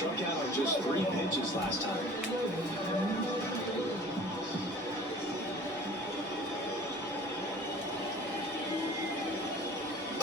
struck out on just 3 pitches last time.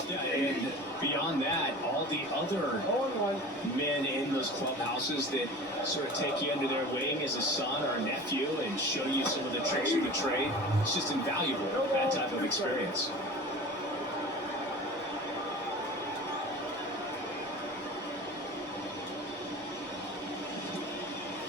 Yeah, and beyond that, all the other men in those clubhouses that sort of take you under their wing as a son or a nephew and show you some of the tricks of the trade, it's just invaluable, that type of experience.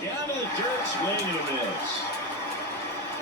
Down to the dirt, swing and a miss.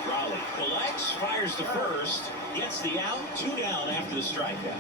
Raleigh collects, fires to first, gets the out, 2 down after the strikeout.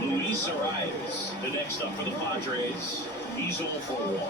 Luis arrives, the next up for the Padres. He's 0 for 1.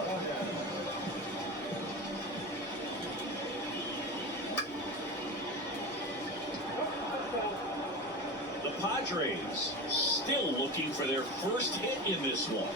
The Padres still looking for their first hit in this one.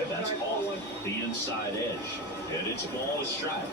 And that's off the inside edge. And it's ball to strike.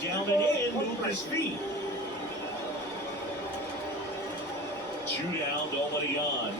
Down and in, move his feet. 2 down, nobody on.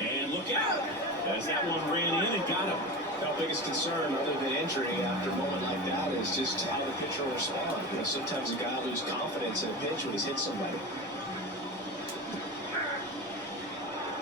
And look out, as that one ran in and got him. Our biggest concern, other than injury after a moment like that, is just how the pitcher will respond. You know, sometimes a guy will lose confidence in a pitch when he's hit somebody.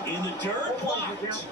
In the dirt, blocked.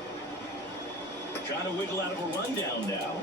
Trying to wiggle out of a rundown now.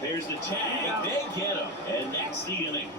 There's the tag. They get him. And that's the inning.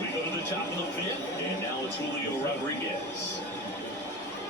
We go to the top of the 5th. And now it's Julio Rodriguez.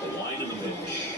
The line of the pitch.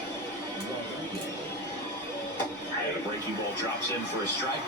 And a breaking ball drops in for a strike.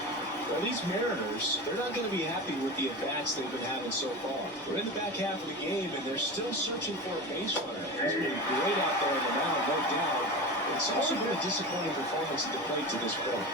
Well, these Mariners, they're not going to be happy with the at-bats they've been having so far. We're in the back half of the game, and they're still searching for a base runner. It's been great out there on the mound, no doubt. But it's also been a disappointing performance at the plate to this point.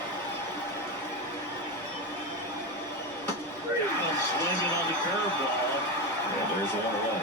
Swinging on the curveball. And there's one away.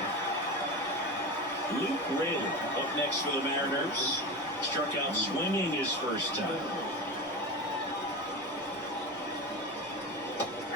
Luke Rayleigh up next for the Mariners. Struck out swinging his first time.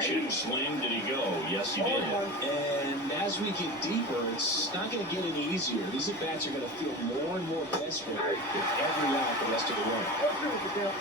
Should swing, did he go? Yes, he did. And as we get deeper, it's not going to get any easier. These at-bats are going to feel more and more desperate with every out the rest of the way.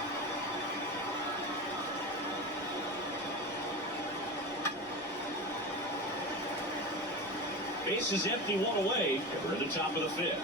Base is empty, 1 away. We're at the top of the 5th.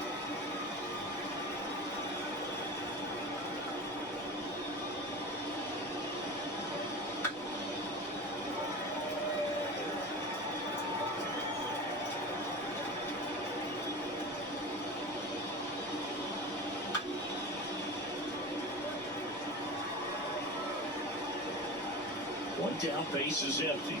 One down, base is empty.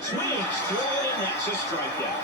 Swings, throw it, and that's a strikeout.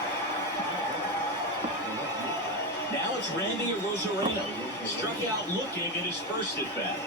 Now it's Randy Rosarena. Struck out looking at his first at bat.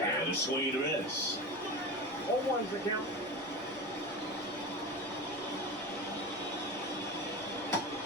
And a swing and a miss. 0-1's the count.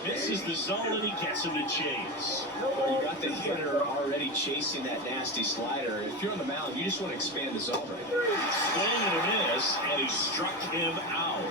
This is the zone, and he gets him to chase. Well, you got the hitter already chasing that nasty slider. If you're on the mound, you just want to expand the zone right there. Swing and a miss, and he struck him out.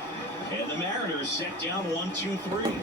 And the Mariners set down 1-2-3.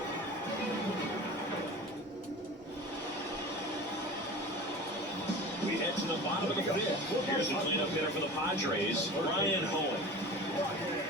We head to the bottom of the 5th. Here's the cleanup hitter for the Padres, Ryan Hoeing.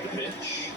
The pitch.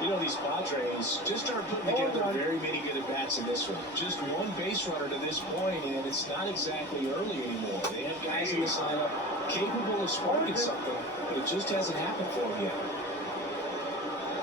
You know, these Padres just aren't putting together very many good at-bats in this one. Just one base runner to this point, and it's not exactly early anymore. They have guys in this lineup capable of sparking something, but it just hasn't happened for them yet.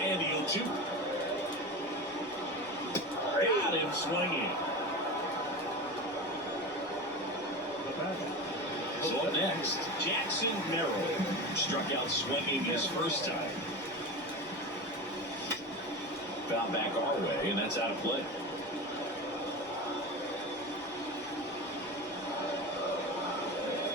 And the 0-2. Got him swinging. So up next, Jackson Merrill. Struck out swinging his first time. Foul back our way, and that's out of play.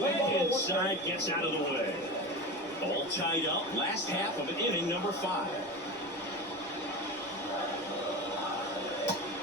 Way inside, gets out of the way. Ball All tied up. Last half of inning number 5.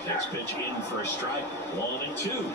Next pitch in for a strike. 1-2.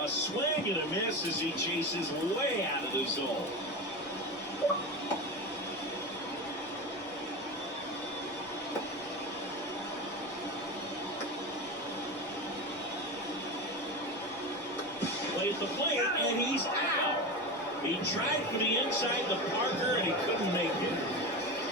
A swing and a miss as he chases way out of the zone. Play at the plate, and he's out. He tried for the inside the Parker, and he couldn't make it.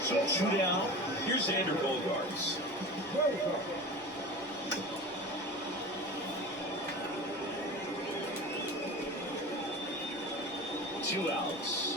So 2 down. Here's Xander Bogaerts. 2 outs.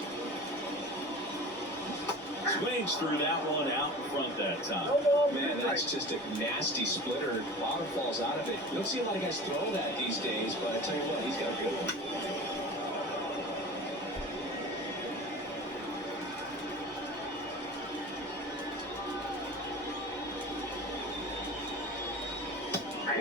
Swings through that one out in front that time. Man, that's just a nasty splitter. Bottom falls out of it. You don't see a lot of guys throw that these days, but I tell you what, he's got a good one.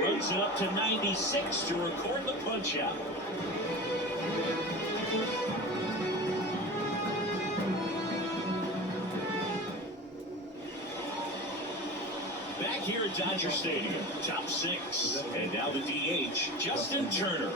Runs it up to 96 to record the punch out. Back here at Dodger Stadium, top 6, and now the DH, Justin Turner.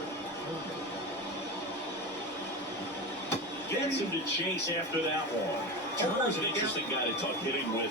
Gets him to chase after that one. Turner's an interesting guy to talk hitting with.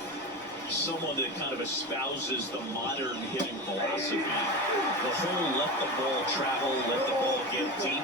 Someone that kind of espouses the modern hitting philosophy. The whole let the ball travel, let the ball get deep.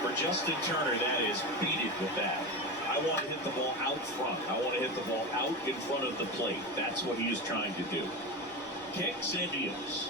For Justin Turner, that is beat it with that. I want to hit the ball out front. I want to hit the ball out in front of the plate. That's what he is trying to do. Kicks and deals.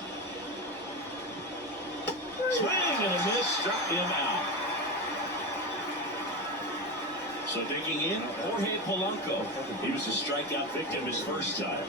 Swing and a miss, struck him out. So digging in, Jorge Polanco. He was a strikeout victim his first time.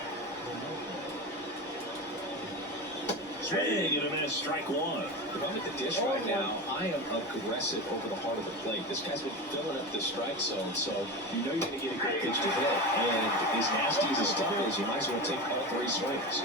Swing and a miss, strike 1. If I'm at the dish right now, I am aggressive over the heart of the plate. This guy's been filling up the strike zone, so you know you're going to get a good pitch to hit. And as nasty as the stuff is, you might as well take all 3 swings.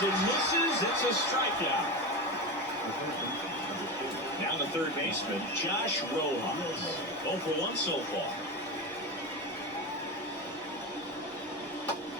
And misses, it's a strikeout. Now the third baseman, Josh Rojas. 0 for 1 so far.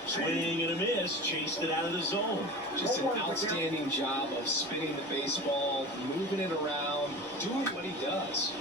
Swing and a miss, chased it out of the zone. Just an outstanding job of spinning the baseball, moving it around, doing what he does.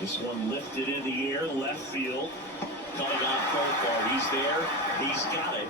This one lifted in the air, left field. Coming on profile, he's there, he's got it.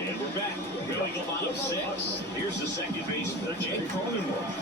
And we're back. Going to bottom 6. Here's the second baseman, Jake Cronenworth.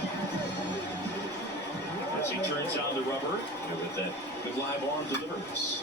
As he turns on the rubber, and with that good live arm delivers.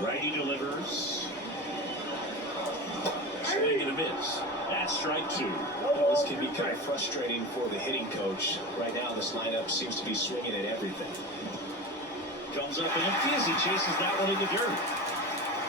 Righty delivers. Swing and a miss. That's strike 2. This can be kind of frustrating for the hitting coach. Right now, this lineup seems to be swinging at everything. Comes up empty as he chases that one in the dirt.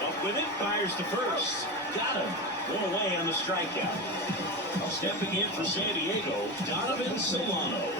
Up with it, fires to first. Got him. 1 away on the strikeout. Stepping in for San Diego, Donovan Solano.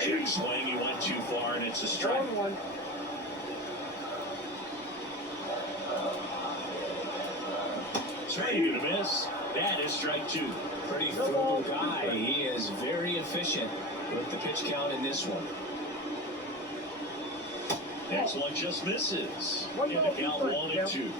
Check swing, he went too far, and it's a strike. Swing and a miss. That is strike 2. Pretty frugal guy. He is very efficient with the pitch count in this one. Next one just misses. And the count 1-2.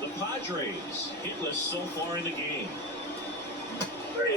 The Padres hitless so far in the game.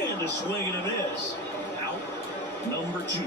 And a swing and a miss. Out number 2.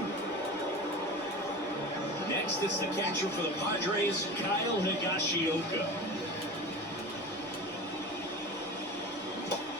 Next, it's the catcher for the Padres, Kyle Higashioka.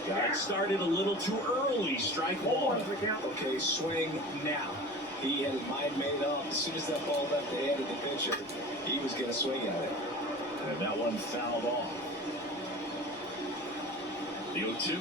Got started a little too early. Strike 1. Okay, swing now. He had his mind made up. As soon as that ball left the hand of the pitcher, he was going to swing at it. And that one fouled off. The 0-2.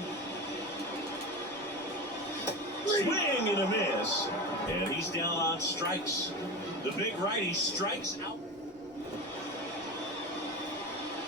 Swing and a miss. And he's down on strikes. The big righty strikes out.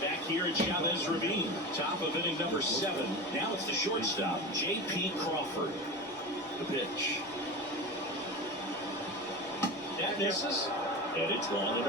Back here at Chavez Ravine, top of inning number 7. Now it's the shortstop, J.P. Crawford. The pitch. misses, and it's 1-0.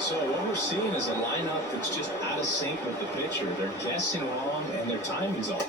So what we're seeing is a lineup that's just out of sync with the pitcher. They're guessing wrong, and their timing's off.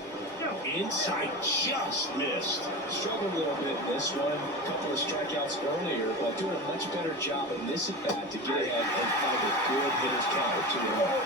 Inside just missed. Struggled a little bit in this one. A couple of strikeouts earlier, but doing a much better job in this at-bat to get ahead and find a good hitter's count with 2-1.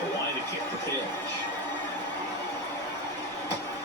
The line to kick the pitch.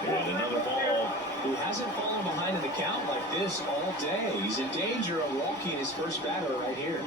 And another ball. Who hasn't fallen behind in the count like this all day. He's in danger of walking his first batter right here.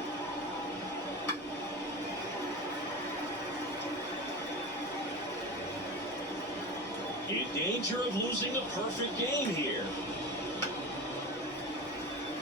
In danger of losing a perfect game here.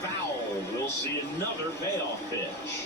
Foul. We'll see another payoff pitch.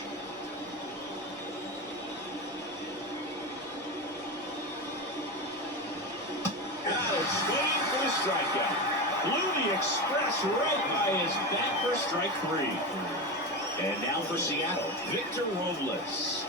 Out swinging for the strikeout. Blew the express right by his bat for strike 3. And now for Seattle, Victor Robles.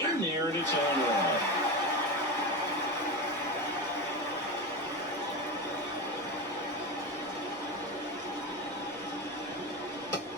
In there in its own run.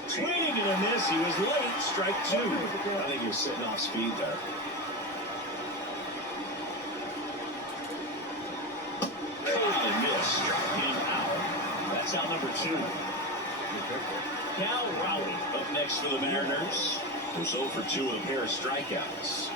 Swinging and a miss. He was late. Strike 2. I think he was sitting off speed there. Totally missed. Struck him out. That's out number 2. Cal Rowley up next for the Mariners. Who's 0 for 2 with a pair of strikeouts.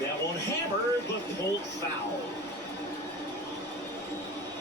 That one hammered, but pulled foul.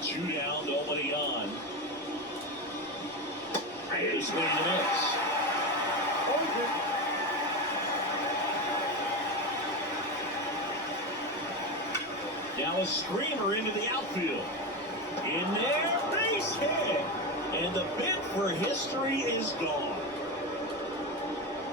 2 down, nobody on. And swing and miss. Now a screamer into the outfield. In there, base hit. And the bid for history is gone.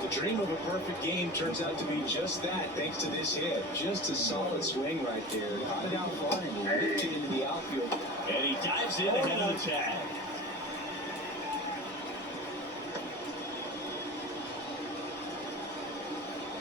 The dream of a perfect game turns out to be just that, thanks to this hit. Just a solid swing right there. Caught it out far and whipped it into the outfield. And he dives in ahead of the tag.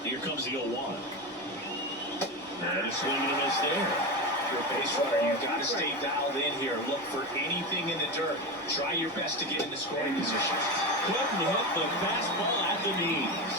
Here comes the 0-1. And a swing and a miss there. If you're a base runner, you've got to stay dialed in here. Look for anything in the dirt. Try your best to get in the scoring position. Couldn't hit the fastball at the knees.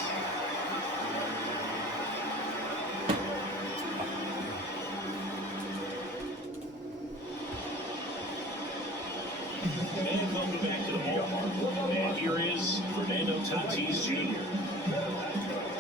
And welcome back to the ballpark. And here is Fernando Tatis Jr.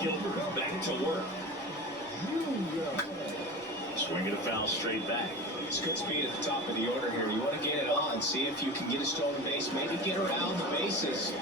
Gilbert back to work. Swinging a foul straight back. It's good speed at the top of the order here. You want to get it on, see if you can get a stolen base, maybe get around the bases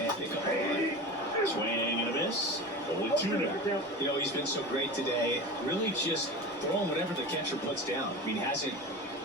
and pick up a run. Swing and a miss. 0-2 now. You know, he's been so great today. Really just throwing whatever the catcher puts down. I mean, he hasn't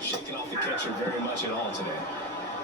shaken off the catcher very much at all today.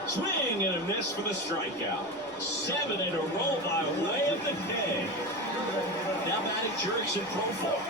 Swing and a miss for the strikeout. 7 in a row by way of the K. Now batting Jurickson Profile.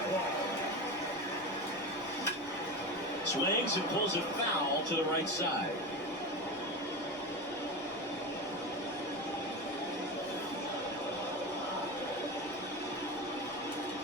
Swings and pulls it foul to the right side.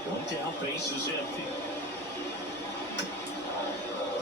One down, base is empty.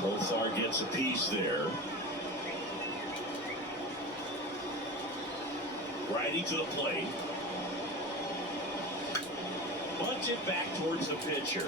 Lothar gets a piece there. Righty to the plate. Bunted back towards the pitcher.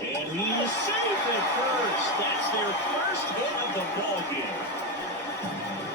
And he is safe at first. That's their first hit of the ball game.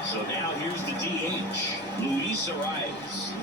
So now here's the DH, Luis Arias.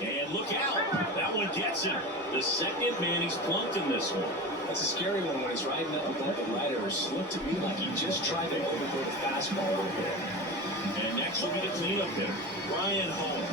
And look out. That one gets him. The second man he's plunked in this one. That's a scary one when he's riding up above the riders. Looked to me like he just tried to overthrow the fastball a little bit. And next will be the cleanup hitter, Ryan Home.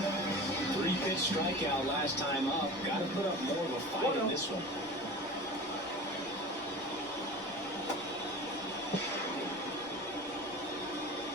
3-pitch strikeout last time up. Got to put up more of a fight in this one.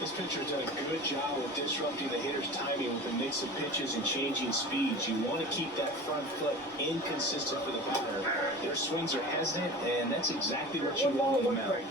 This pitcher done a good job of disrupting the hitter's timing with a mix of pitches and changing speeds. You want to keep that front foot inconsistent for the batter. Their swings are hesitant, and that's exactly what you want on the mound.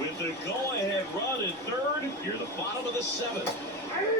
With the go-ahead run at third, you're the bottom of the 7th.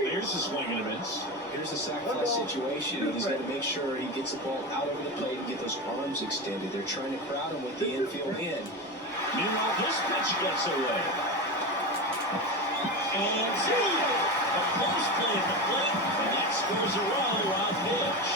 There's Here's a swing and a miss. Here's a sacrifice situation, and he's got to make sure he gets the ball out over the plate and get those arms extended. They're trying to crowd him with the infield in. Meanwhile, this pitch gets away. And see, a close play at the plate, and that scores a run. Wild pitch.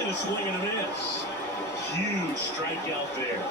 And a swing and a miss. Huge strikeout there.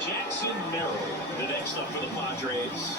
Jackson Merrill, the next up for the Padres.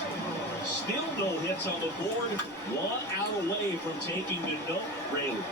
Still no hits on the board. One out away from taking the no rally.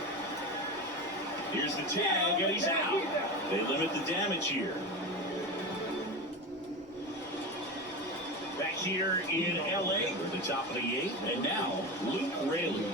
Here's the tag, and he's out. They limit the damage here. Back here in L.A., at the top of the 8th, and now Luke Raley.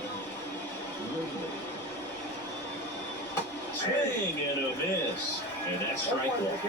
Swing and a miss, and that's strike one.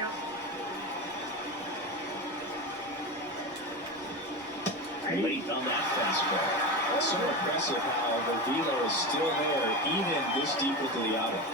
Late on that fastball. It's so impressive how the velo is still there, even this deep into the outing.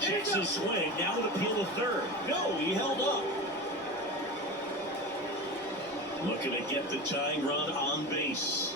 Checks his swing, now an appeal to third. No, he held up. Looking to get the tying run on base.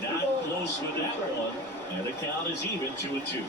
Not close with that one, and the count is even 2-2.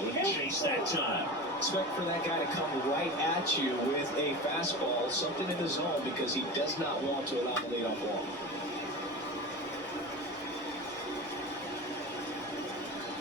Wouldn't chase that time. Expect for that guy to come right at you with a fastball, something in the zone, because he does not want to allow the leadoff walk.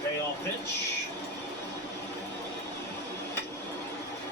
Payoff pitch.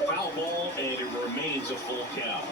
Foul ball, and it remains a full count.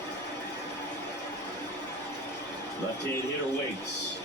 Left-hand hitter waits.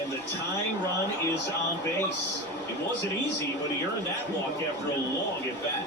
And the tying run is on base. It wasn't easy, but he earned that walk after a long at-bat.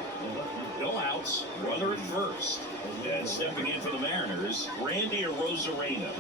No outs, runner at first. And stepping in for the Mariners, Randy Arozarena.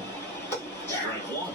Strike one.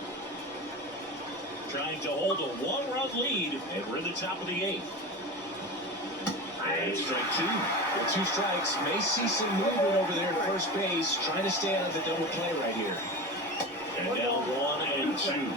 Trying to hold a one-run lead, and we're in the top of the 8th. And strike two. With 2 strikes, may see some movement over there at first base, trying to stay out of the double play right here. And now 1 and 2.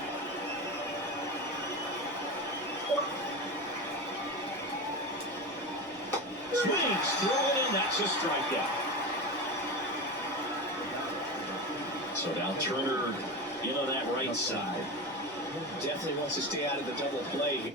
Swings, throw it in, that's a strikeout. So now Turner in on that right side. Definitely wants to stay out of the double play.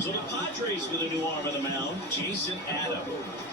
So the Padres with a new arm on the mound, Jason Adam.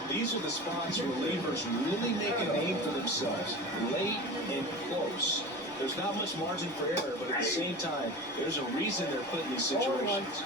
These are the spots where relievers really make a name for themselves, late and close. There's not much margin for error, but at the same time, there's a reason they're put in these situations.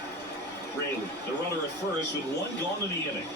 Raley, the runner at first with 1 gone in the inning.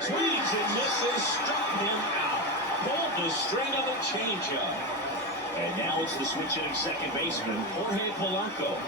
Swings and misses, struck him out. Pulled the straight of a changeup. And now it's the switch hitting second baseman, Jorge Polanco.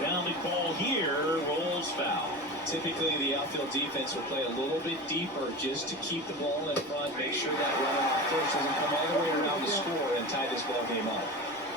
Down the ball here, rolls foul. Typically, the outfield defense will play a little bit deeper just to keep the ball in front, make sure that runner off first doesn't come all the way around to score and tie this ball game up.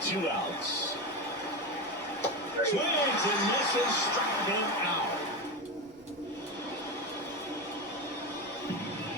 2 outs. Swings and misses, struck him out.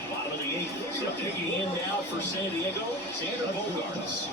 Bottom of the 8th. So taking in now for San Diego, Xander Bogaerts.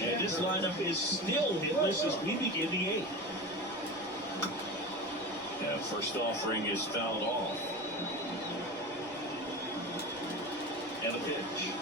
And this lineup is still hitless as we begin the 8th. And first offering is fouled off. And a pitch.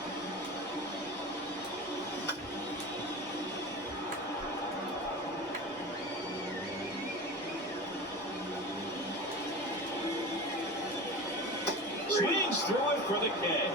Swings through it for the K.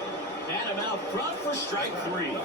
Had him out front for strike 3.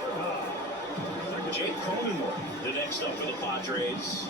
Jake Cronenworth, the next up for the Padres.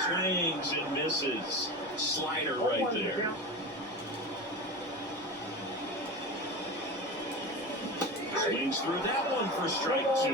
Swings and misses. Slider right there. Swings through that one for strike 2.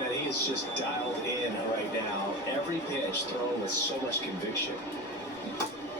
Man, he is just dialed in right now. Every pitch thrown with so much conviction.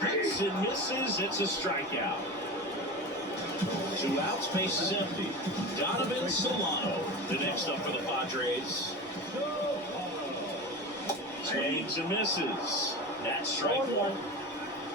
Hits and misses. It's a strikeout. Two outs, base is empty. Donovan Solano, the next up for the Padres. Swings and misses. That's strike one.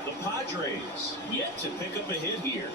The Padres yet to pick up a hit here.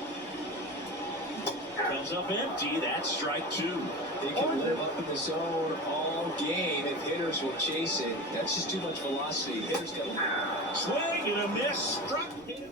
Comes up empty. That's strike two. They can live up in the zone all game if hitters will chase it. That's just too much velocity. Hitters got to swing and a miss. Struck him.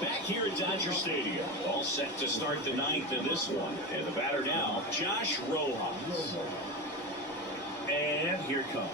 Back here at Dodger Stadium, all set to start the ninth of this one. And the batter now, Josh Rojas. And here comes.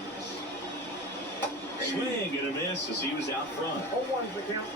Swing and a miss as he was out front. 0-1's the count.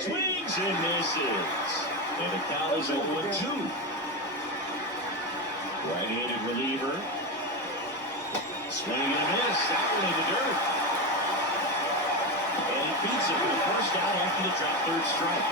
Swings and misses. And the count is 0-2. Right-handed reliever. Swing and a miss. That one in the dirt. And he beats it for the first out after the drop third strike.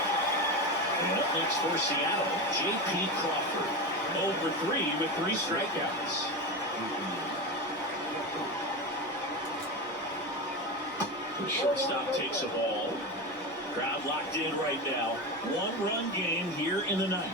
And up next for Seattle, J.P. Crawford. 0-3 with 3 strikeouts. The shortstop takes a ball. Crowd locked in right now. 1-run game here in the ninth.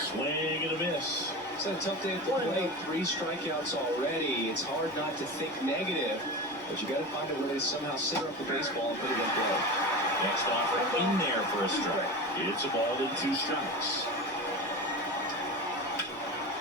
Swing and a miss. It's a tough day at the plate. 3 strikeouts already. It's hard not to think negative, but you got to find a way to somehow center up the baseball and put it in play. Next offer in there for a strike. It's a ball in 2 strikes.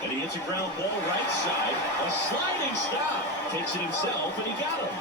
And he hits a ground ball right side. A sliding stop. Takes it himself, and he got him.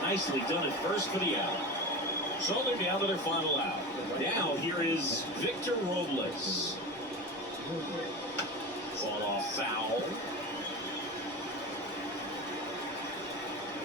Nicely done at first for the out. So they're down to their final out. Now here is Victor Robles. Fall off foul.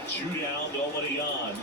2 down, nobody on.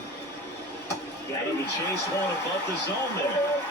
Got him to chase one above the zone there.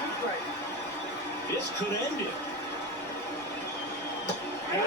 This could end it. And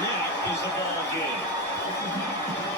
that is the ball game.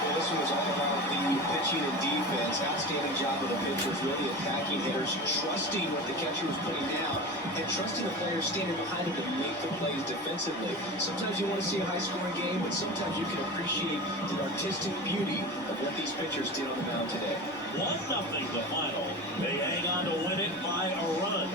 Well, this one was all about the pitching and defense. Outstanding job of the pitchers, really attacking hitters, trusting what the catcher was putting down, and trusting the players standing behind him to make the plays defensively. Sometimes you want to see a high-scoring game, but sometimes you can appreciate the artistic beauty of what these pitchers did on the mound today. 1-0 the final. They hang on to win it by a run.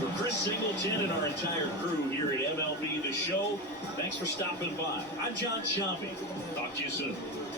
For Chris Singleton and our entire crew here at MLB The Show, thanks for stopping by. I'm John Chambi. Talk to you soon. I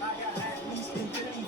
got at least infinity.